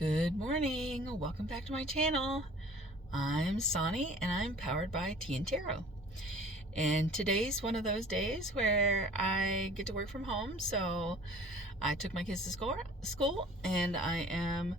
Good morning. Welcome back to my channel. I'm Sonny and I'm powered by Tiera. And today's one of those days where I get to work from home. So I took my kids to school and I am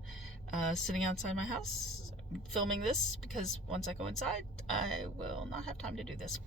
sitting outside my house filming this because once I go inside, I will not have time to do this.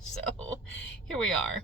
So here we are.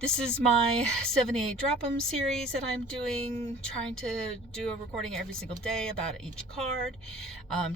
This is my 78 Drop-'em series that I'm doing, trying to do a recording every single day about each card.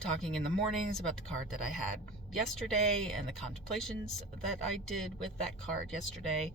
Talking in the mornings about the card that I had yesterday and the contemplations that I did with that card yesterday.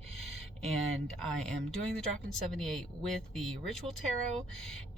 And I am doing the Drop-in 78 with the Ritual Tarot,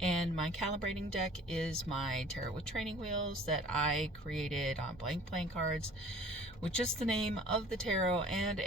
and my calibrating deck is my Tarot with Training Wheels that I created on blank playing cards with just the name of the tarot and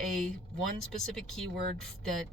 one specific keyword that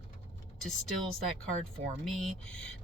distills that card for me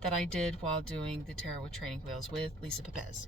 that I did while doing the Tarot with Training Wheels with Lisa Pepez.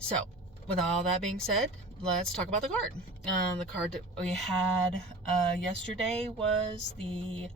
So, with all that being said, let's talk about the card. The card that we had yesterday was the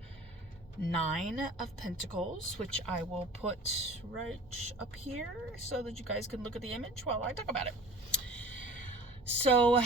9 of Pentacles, which I will put right up here so that you guys can look at the image while I talk about it. So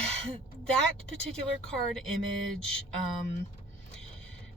that particular card image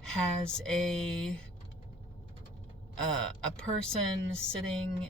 has a person sitting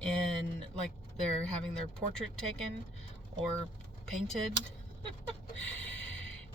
in, like they're having their portrait taken or painted.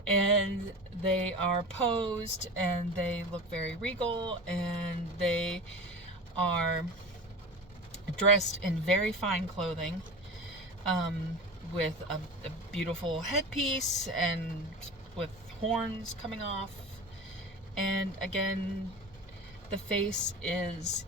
And they are posed and they look very regal and they are dressed in very fine clothing. With a beautiful headpiece and with horns coming off. And again, the face is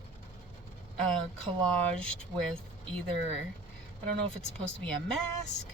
collaged with either, I don't know if it's supposed to be a mask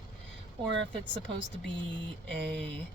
or if it's supposed to be a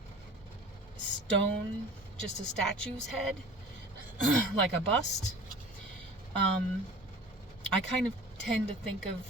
stone, just a statue's head, like a bust. I kind of tend to think of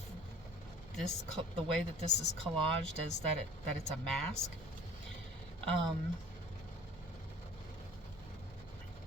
the way that this is collaged as that it's a mask,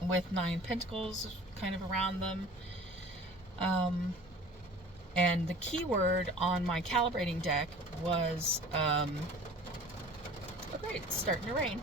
with 9 pentacles kind of around them, and the keyword on my calibrating deck was oh great, it's starting to rain.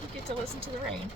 You get to listen to the rain.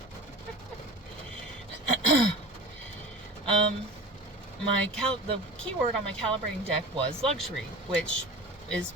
The keyword on my calibrating deck was luxury, which is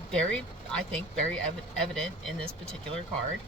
I think very evident in this particular card.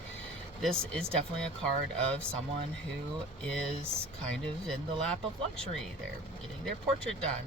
This is definitely a card of someone who is kind of in the lap of luxury. They're getting their portrait done.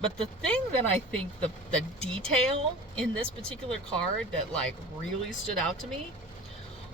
But the thing that I think the detail in this particular card that like really stood out to me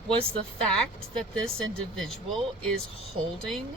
was the fact that this individual is holding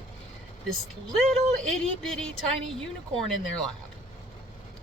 this little itty bitty tiny unicorn in their lap.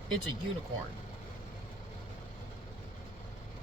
It's a unicorn.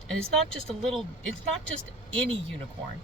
And it's not just any unicorn.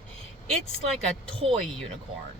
It's like a toy unicorn.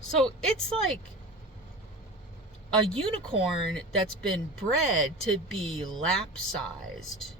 So it's like a unicorn that's been bred to be lap-sized.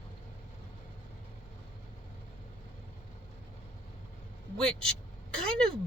Which kind of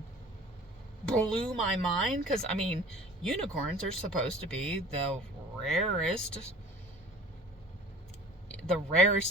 blew my mind, because I mean, unicorns are supposed to be the rarest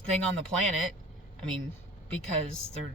thing on the planet. I mean, because they're,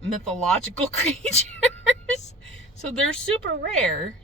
mythological creatures. So they're super rare.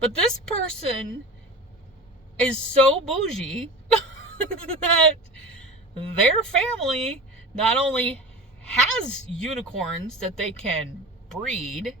But this person is so bougie that their family not only has unicorns that they can breed,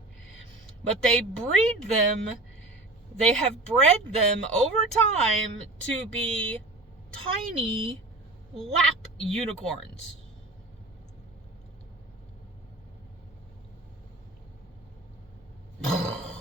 but they have bred them over time to be tiny lap unicorns. Freaking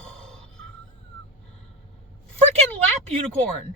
lap unicorn.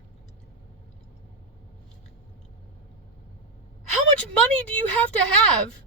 How much money do you have to have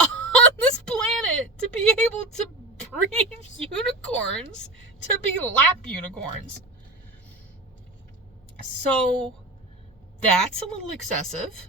on this planet to be able to breed unicorns to be lap unicorns? So that's a little excessive.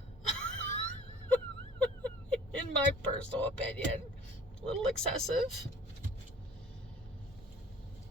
In my personal opinion. A little excessive.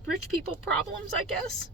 Rich people problems, I guess.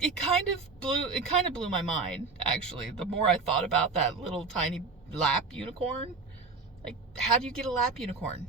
It kind of blew my mind, actually. The more I thought about that little tiny lap unicorn. Like, how do you get a lap unicorn?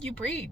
You breed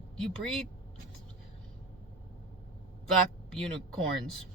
lap unicorns.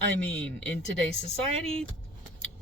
I mean, in today's society,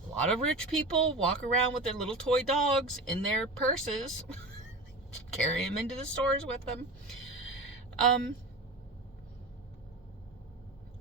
a lot of rich people walk around with their little toy dogs in their purses, carry them into the stores with them.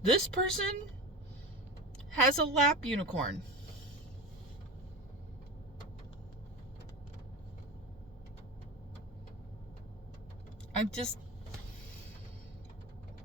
This person has a lap unicorn.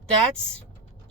That's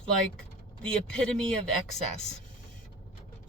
like the epitome of excess.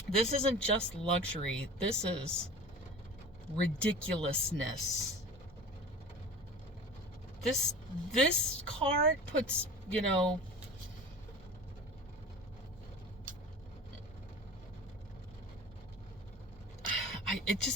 This isn't just luxury. This is ridiculousness. This card puts,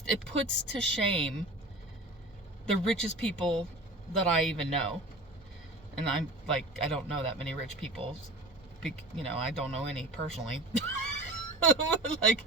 it puts to shame the richest people that I even know. And I'm like, I don't know that many rich people. I don't know any personally. Like,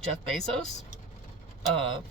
Jeff Bezos? I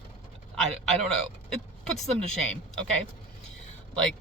don't know. It puts them to shame, okay? Like,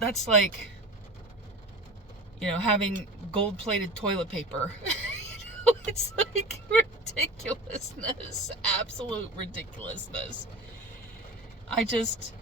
that's like, having gold-plated toilet paper. It's like ridiculousness. Absolute ridiculousness. I just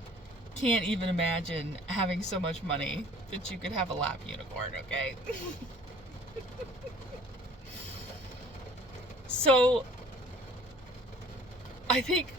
can't even imagine having so much money that you could have a lap unicorn, okay? So, I think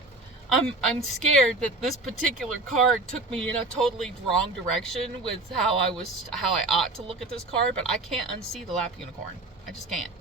I'm scared that this particular card took me in a totally wrong direction with how I ought to look at this card, but I can't unsee the lap unicorn. I just can't.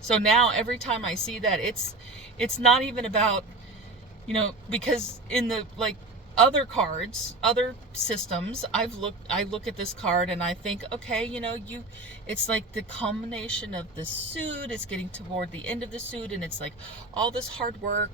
So now every time I see that, it's not even about, because in the other cards, other systems, I look at this card and I think, okay, it's like the culmination of the suit. It's getting toward the end of the suit, and it's like all this hard work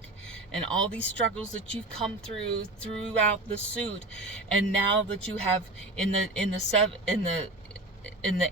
and all these struggles that you've come throughout the suit, and now that you have in the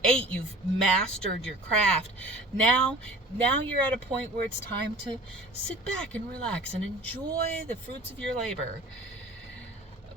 8, you've mastered your craft. Now you're at a point where it's time to sit back and relax and enjoy the fruits of your labor.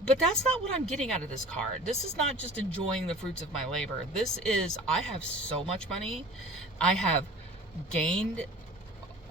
But that's not what I'm getting out of this card. This is not just enjoying the fruits of my labor. This is, I have so much money. I have gained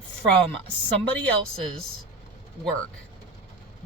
from somebody else's work.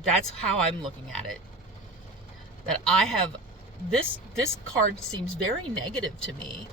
That's how I'm looking at it. That I have, this card seems very negative to me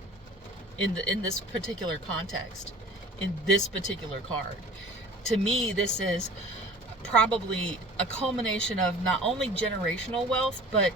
in this particular context, in this particular card. To me, this is probably a culmination of not only generational wealth, but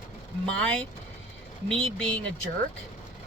me being a jerk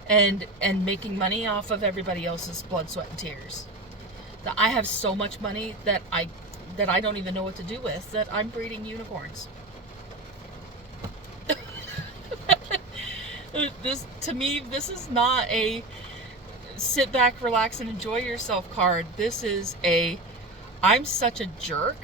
and making money off of everybody else's blood, sweat, and tears. That I have so much money that I don't even know what to do with, that I'm breeding unicorns. To me, this is not a sit back, relax, and enjoy yourself card. This is I'm such a jerk.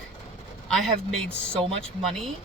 I have made so much money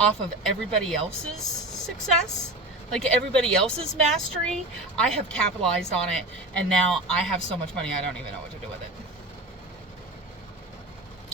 off of everybody else's success, like everybody else's mastery. I have capitalized on it, and now I have so much money I don't even know what to do with it.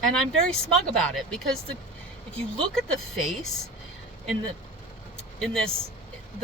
And I'm very smug about it, because if you look at the face in the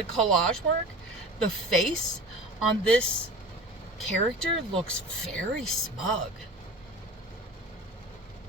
collage work, the face on this character looks very smug.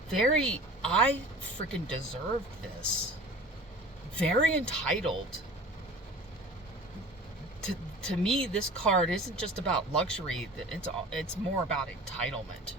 Very, I freaking deserved this. Very entitled. To me, this card isn't just about luxury. It's more about entitlement.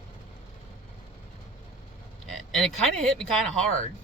And it kind of hit me kind of hard.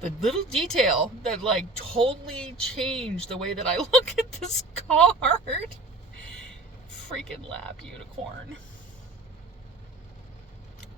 The little detail that totally changed the way that I look at this card. Freaking lap unicorn.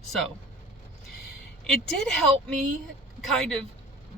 So, it did help me kind of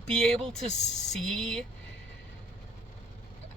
be able to see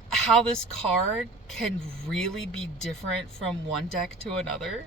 how this card can really be different from one deck to another.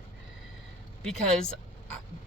because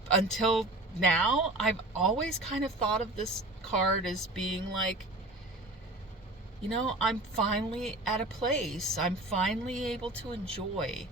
until now, I've always kind of thought of this card as being like, you know, I'm finally at a place. I'm finally able to enjoy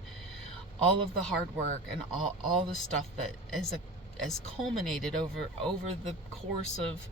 all of the hard work and all the stuff that has culminated over the course of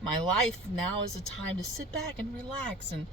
my life. Now is a time to sit back and relax and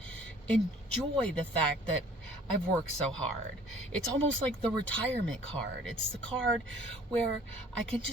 enjoy the fact that I've worked so hard. It's almost like the retirement card. It's the card where I could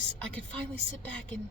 finally sit back and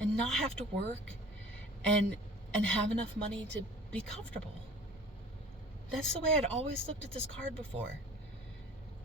not have to work and have enough money to be comfortable. That's the way I'd always looked at this card before.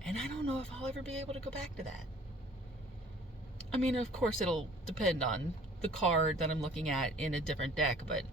And I don't know if I'll ever be able to go back to that. I mean, of course, it'll depend on the card that I'm looking at in a different deck, but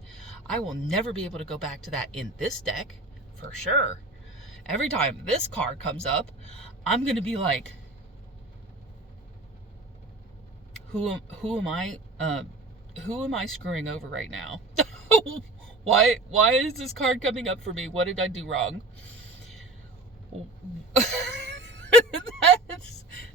I will never be able to go back to that in this deck, for sure. Every time this card comes up, I'm going to be like, who am I screwing over right now? Why is this card coming up for me? What did I do wrong?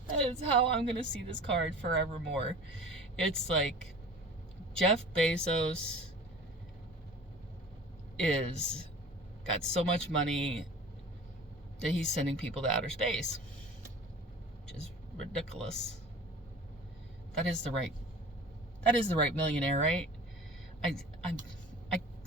That is how I'm going to see this card forevermore. It's like Jeff Bezos is got so much money that he's sending people to outer space. Which is ridiculous. That is the right millionaire, right?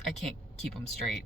I can't keep them straight.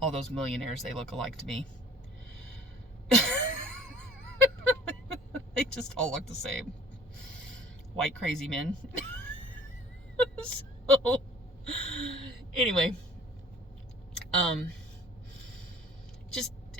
All those millionaires, they look alike to me. They just all look the same. White crazy men. So, anyway,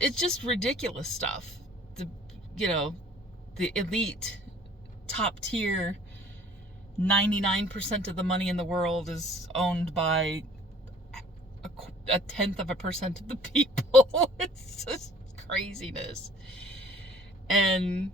it's just ridiculous stuff. The elite, top tier, 99% of the money in the world is owned by a 1/10% of the people. It's just craziness. And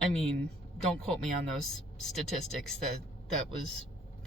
I mean, don't quote me on those statistics.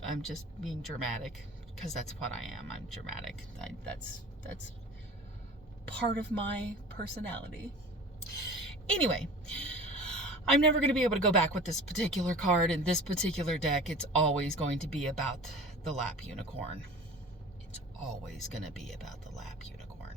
I'm just being dramatic, because that's what I am. I'm dramatic. That's part of my personality. Anyway, I'm never going to be able to go back with this particular card in this particular deck. It's always going to be about the lap unicorn. It's always going to be about the lap unicorn.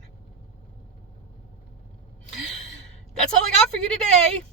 That's all I got for you today.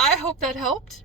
I hope that helped.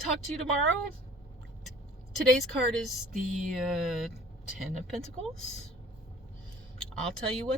Talk to you tomorrow. Today's card is the 10 of Pentacles. I'll tell you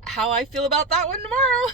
how I feel about that one tomorrow.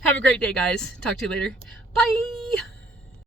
Have a great day, guys. Talk to you later. Bye.